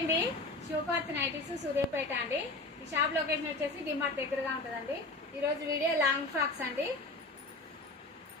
అండి శివపార్తి నైటీస్ సూర్యాపేట అండి. ఈ షాప్ లొకేషన్ వచ్చేసి డిమార్ట్ దగ్గరగా ఉంటుందండి. ఈరోజు వీడియో లాంగ్ ఫ్రాక్స్ అండి.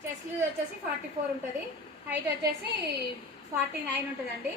చెస్ట్ లూజ్ వచ్చేసి 44 ఉంటుంది, హైట్ వచ్చేసి 49 ఉంటుందండి.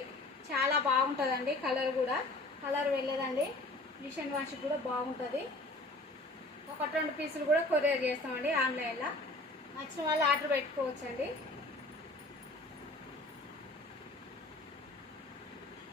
చాలా బాగుంటుందండి. కలర్ వెళ్ళదండి. మిషన్ వాష్ కూడా బాగుంటుంది. ఒకటి రెండు పీసులు కూడా కొరియర్ చేస్తామండి ఆన్లైన్లో. నచ్చిన వాళ్ళు ఆర్డర్ పెట్టుకోవచ్చండి.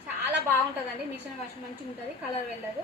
చాలా బాగుంటుందండి. మిషన్ వాష్ మంచిగా ఉంటుంది, కలర్ వెళ్ళదు.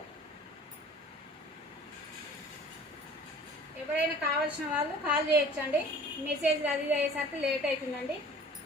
ఎవరైనా కావాల్సిన వాళ్ళు కాల్ చేయొచ్చండి. మెసేజ్ అది అయ్యేసరికి లేట్ అవుతుందండి.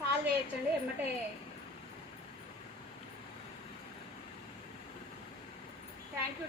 కాల్ చేయొచ్చండి ఎమ్మటే.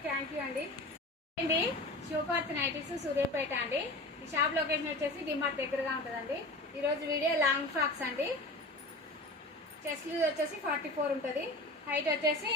థ్యాంక్ యూ అండి. శివపార్తి నైటీస్ సూర్యాపేట అండి. ఈ షాప్ లొకేషన్ వచ్చేసి డిమార్ట్ దగ్గరగా ఉంటుందండి. ఈరోజు వీడియో లాంగ్ ఫ్రాక్స్ అండి. చెస్ట్ లూజ్ వచ్చేసి 44 ఉంటుంది, హైట్ వచ్చేసి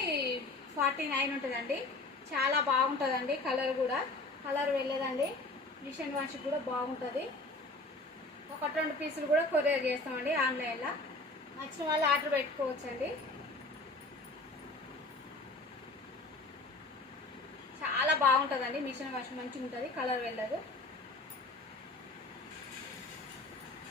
49 ఉంటుందండి. చాలా బాగుంటుందండి. కలర్ వెళ్ళదండి. మిషన్ వాష్ కూడా బాగుంటుంది. ఒకటి రెండు పీసులు కూడా కొరియర్ చేస్తామండి ఆన్లైన్లో. నచ్చిన వాళ్ళు ఆర్డర్ పెట్టుకోవచ్చండి. చాలా బాగుంటుందండి. మిషన్ వాష్ మంచిగా ఉంటుంది, కలర్ వెళ్ళదు.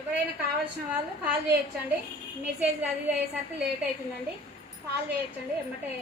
ఎవరైనా కావాల్సిన వాళ్ళు కాల్ చేయొచ్చండి. మెసేజ్ అది అయ్యేసరికి లేట్ అవుతుందండి. కాల్ చేయొచ్చండి ఎమ్మటే.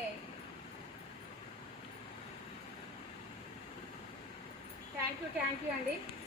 థ్యాంక్ యూ అండి.